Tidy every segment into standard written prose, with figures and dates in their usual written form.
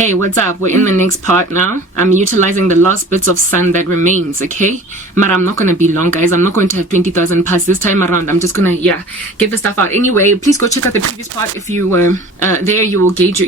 Hey, what's up? We're in the next part now. I'm utilizing the last bits of sun that remains, okay? But I'm not gonna be long, guys. I'm not going to have 20,000 pass this time around. I'm just gonna, get the stuff out. Anyway, please go check out the previous part. If you were there, you will gauge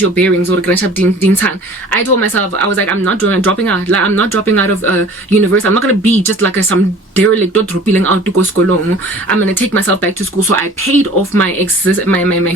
your bearings. Or I told myself, I was like, I'm not dropping out. Like, I'm not dropping out of university. I'm not gonna be just like some derelict dropping out to go school. I'm gonna take myself back to school. So I paid off my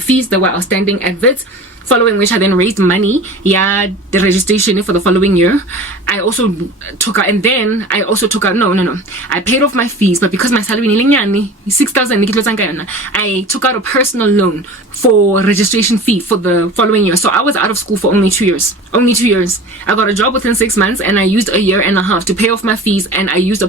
fees that were outstanding at Wits. Following which I then raised money, the registration for the following year. I also took out, I paid off my fees, but because my salary is 6,000, I took out a personal loan for registration fee for the following year. So I was out of school for only 2 years. Only 2 years. I got a job within 6 months, and I used a year and a half to pay off my fees, and I used a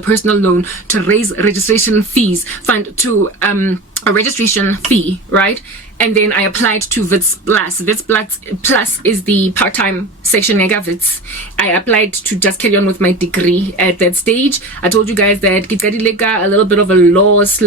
personal loan to raise registration fees fund to a registration fee, right? And then I applied to Wits Plus. Wits Plus is the part-time section of Wits. I applied to just carry on with my degree at that stage. I told you guys that a little bit of a law /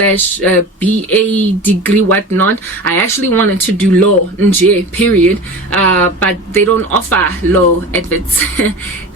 BA degree, whatnot. I actually wanted to do law, period. But they don't offer law at Wits.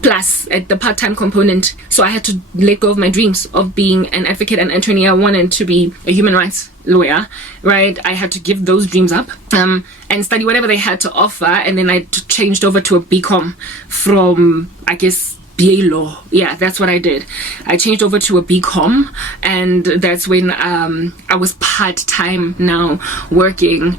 Plus at the part-time component, so I had to let go of my dreams of being an advocate and attorney. I wanted to be a human rights lawyer, right? I had to give those dreams up and study whatever they had to offer, and then I changed over to a BCom from, I guess, BA law. Yeah, that's what I did. I changed over to a BCom, and that's when I was part-time now working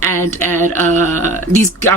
at our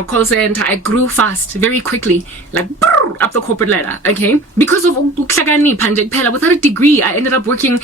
call center. I grew fast, very quickly, like up the corporate ladder, okay? Because of without a degree, I ended up working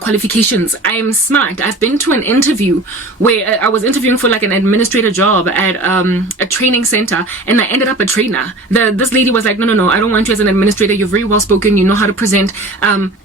qualifications. I am smart. I've been to an interview where I was interviewing for like an administrator job at a training center, and I ended up a trainer. This lady was like, no, I don't want you as an administrator. You're very well spoken. You know how to present.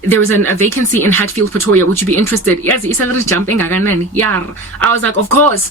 There is a vacancy in Hatfield, Pretoria. Would you be interested? Yes, it's a little jumping. I was like, of course.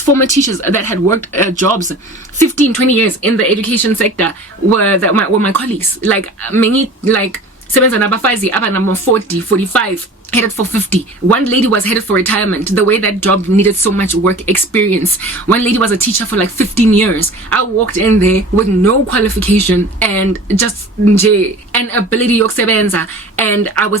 Former teachers that had worked jobs 15, 20 years in the education sector were my colleagues. Like many, like 40, 45, headed for 50. One lady was headed for retirement. The way that job needed so much work experience. One lady was a teacher for like 15 years. I walked in there with no qualification and just an ability yokusebenza, and I was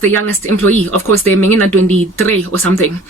the youngest employee. Of course, they're mingina 23 or something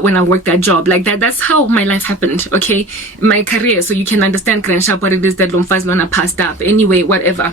when I worked that job. Like that's how my life happened, okay? My career, so you can understand what it is that Lomfaz Lona passed up. Anyway, whatever.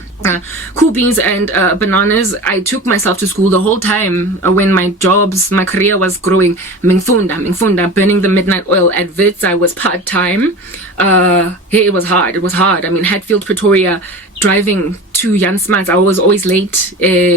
Cool beans and bananas. I took myself to school the whole time when my career was growing. Mingfunda, burning the midnight oil at Wits. I was part-time. It was hard. I mean, Hatfield, Pretoria, driving to Jan Smuts. I was always late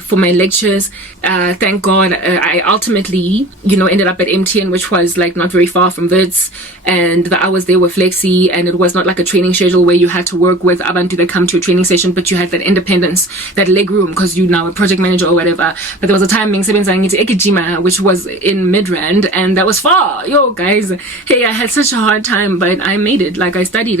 for my lectures. Thank God I ultimately, ended up at MTN, which was like not very far from Wits, and the hours there were flexi, and it was not like a training schedule where you had to work with abantu that come to your training session, but you had that independence, that leg room, because you're now a project manager or whatever. But there was a time being Ekijima, which was in Midrand, and that was far. Yo, guys, hey, I had such a hard time, but I made it. Like, I studied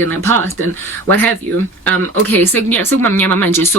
and I passed and what have you. Okay, so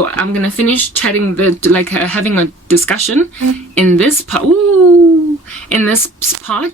I'm gonna finish chatting having a discussion in this part.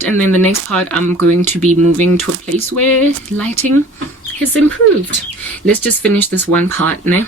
And then the next part I'm going to be moving to a place where lighting has improved. Let's just finish this one part, ne?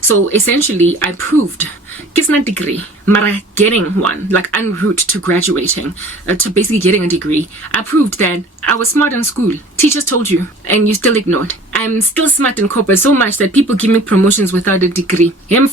So essentially I proved Kisna degree, mara getting one, like en route to graduating, to basically getting a degree. I proved that I was smart in school. Teachers told you, and you still ignored. I'm still smart in corporate so much that people give me promotions without a degree. I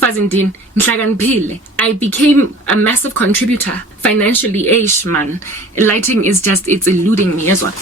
became a massive contributor financially. Man, lighting is it's eluding me as well.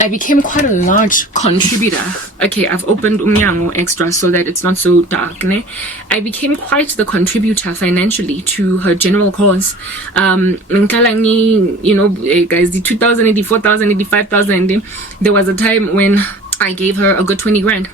I became quite a large contributor. Okay, I've opened Umyango extra so that it's not so dark. Ne? I became quite the contributor financially to her general cause. Guys, the 2,000, 4,000, 85,000. There was a time when I gave her a good 20 grand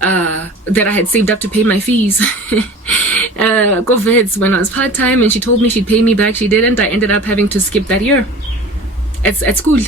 that I had saved up to pay my fees. Go Vids when I was part-time, and she told me she'd pay me back. She didn't. I ended up having to skip that year at school.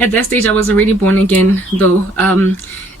At that stage I was already born again though.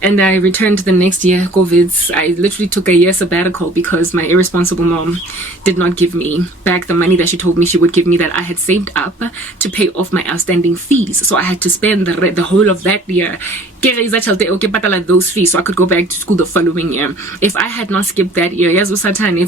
and I returned the next year, COVID. I literally took a year sabbatical because my irresponsible mom did not give me back the money that she told me she would give me that I had saved up to pay off my outstanding fees. So I had to spend the whole of that year those fees so I could go back to school the following year. If I had not skipped that year, it's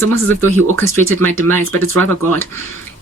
almost as if though he orchestrated my demise, but it's rather God.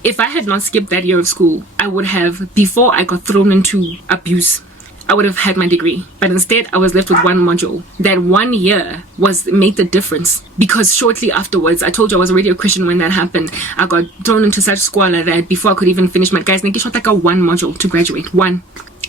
If I had not skipped that year of school, I would have, before I got thrown into abuse, I would have had my degree. But instead, I was left with one module. That 1 year made the difference, because shortly afterwards, I told you I was already a Christian when that happened. I got thrown into such squalor that before I could even finish my guys, one module to graduate. One.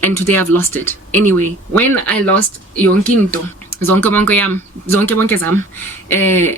And today I've lost it. Anyway, when I lost yonkinto, zonke bonke zam,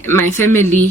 my family,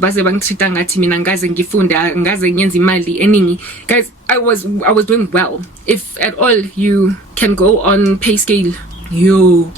baze bangitreata ngathi mina ngaze ngifunda, ngaze ngenza imali eningi. Guys, I was doing well. If at all you can go on pay scale,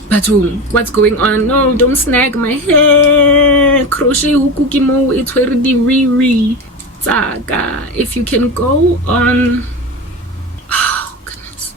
Batum, what's going on? No, don't snag my hair. Crochet hukukimo, it's already re. Saga. If you can go on,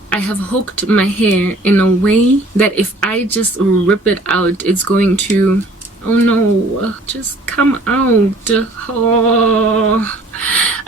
I have hooked my hair in a way that if I just rip it out, it's going to, oh no, just come out. Oh.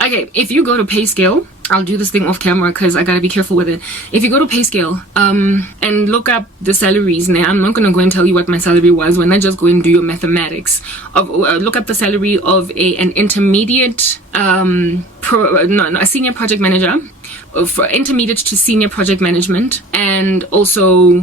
Okay, if you go to pay scale, I'll do this thing off camera because I gotta be careful with it. If you go to pay scale and look up the salaries, now I'm not gonna go and tell you what my salary was. When I just go and do your mathematics look up the salary of an intermediate a senior project manager, for intermediate to senior project management, and also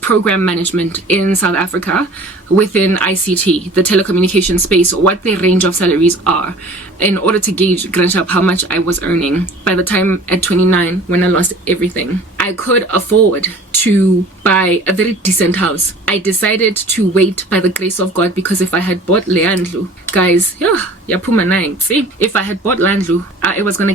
program management in South Africa within ICT, the telecommunication space, what their range of salaries are, in order to gauge how much I was earning by the time at 29 when I lost everything. I could afford to buy a very decent house. I decided to wait by the grace of God, because if I had bought Leandlu, guys, if I had bought Landlu, it was gonna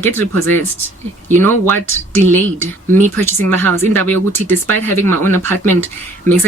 get repossessed. You know what delayed me purchasing the house? In Dabayoguti, despite having my own apartment, and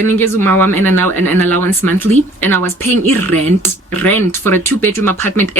an allowance monthly, and I was paying rent for a 2-bedroom apartment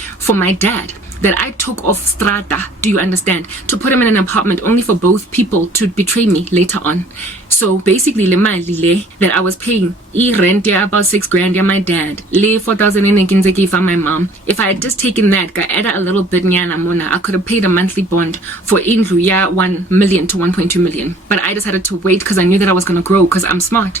for my dad that I took off strata, do you understand, to put him in an apartment only for both people to betray me later on. So basically le mali that I was paying rent about 6 grand my dad, 4,000 for my mom. If I had just taken that, add a little bit I could have paid a monthly bond for indlu 1 million to 1.2 million. But I decided to wait because I knew that I was gonna grow, because I'm smart.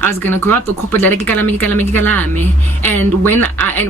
I was gonna grow up the corporate and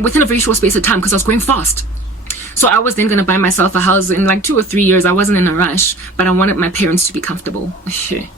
within a very short space of time, because I was going fast. So I was then going to buy myself a house in like 2 or 3 years. I wasn't in a rush, but I wanted my parents to be comfortable.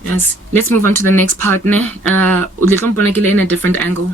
Yes. Let's move on to the next partner. In a different angle.